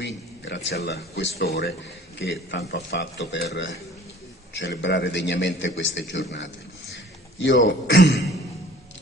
qui, grazie al Questore che tanto ha fatto per celebrare degnamente queste giornate. Io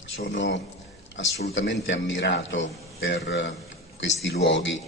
sono assolutamente ammirato per questi luoghi,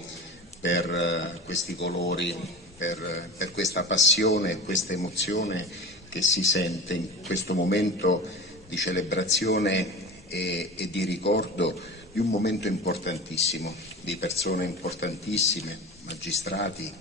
per questi colori, per questa passione e questa emozione che si sente in questo momento di celebrazione e di ricordo di un momento importantissimo, di persone importantissime, magistrati,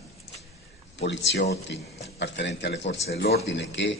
poliziotti, appartenenti alle forze dell'ordine che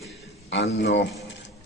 hanno,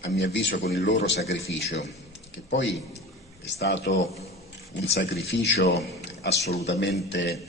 a mio avviso, con il loro sacrificio, che poi è stato un sacrificio assolutamente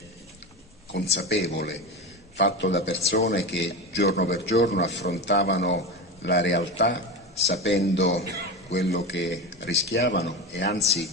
consapevole, fatto da persone che giorno per giorno affrontavano la realtà sapendo quello che rischiavano e anzi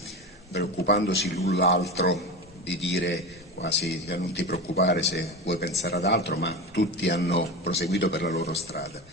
preoccupandosi l'un l'altro di dire quasi non ti preoccupare se vuoi pensare ad altro, ma tutti hanno proseguito per la loro strada.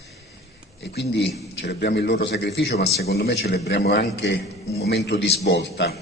E quindi celebriamo il loro sacrificio, ma secondo me celebriamo anche un momento di svolta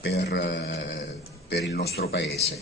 per il nostro Paese,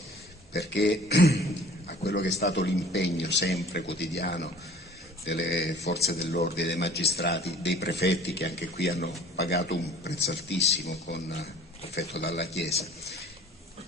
perché a quello che è stato l'impegno sempre quotidiano delle forze dell'ordine, dei magistrati, dei prefetti che anche qui hanno pagato un prezzo altissimo con effetto dalla Chiesa.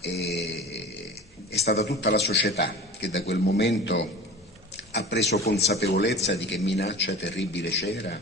E è stata tutta la società che da quel momento ha preso consapevolezza di che minaccia terribile c'era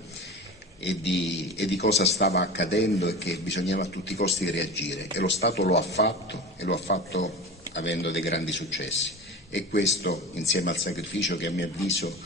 e di cosa stava accadendo e che bisognava a tutti i costi reagire. E lo Stato lo ha fatto e lo ha fatto avendo dei grandi successi. E questo, insieme al sacrificio che a mio avviso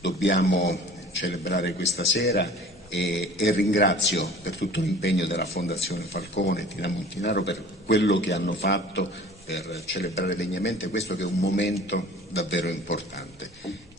dobbiamo celebrare questa sera, e ringrazio per tutto l'impegno della Fondazione Falcone, Tina Montinaro, per quello che hanno fatto per celebrare degnamente questo che è un momento davvero importante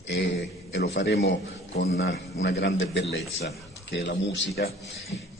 e lo faremo con una grande bellezza che è la musica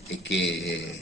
e che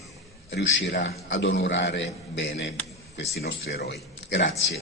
riuscirà ad onorare bene questi nostri eroi. Grazie.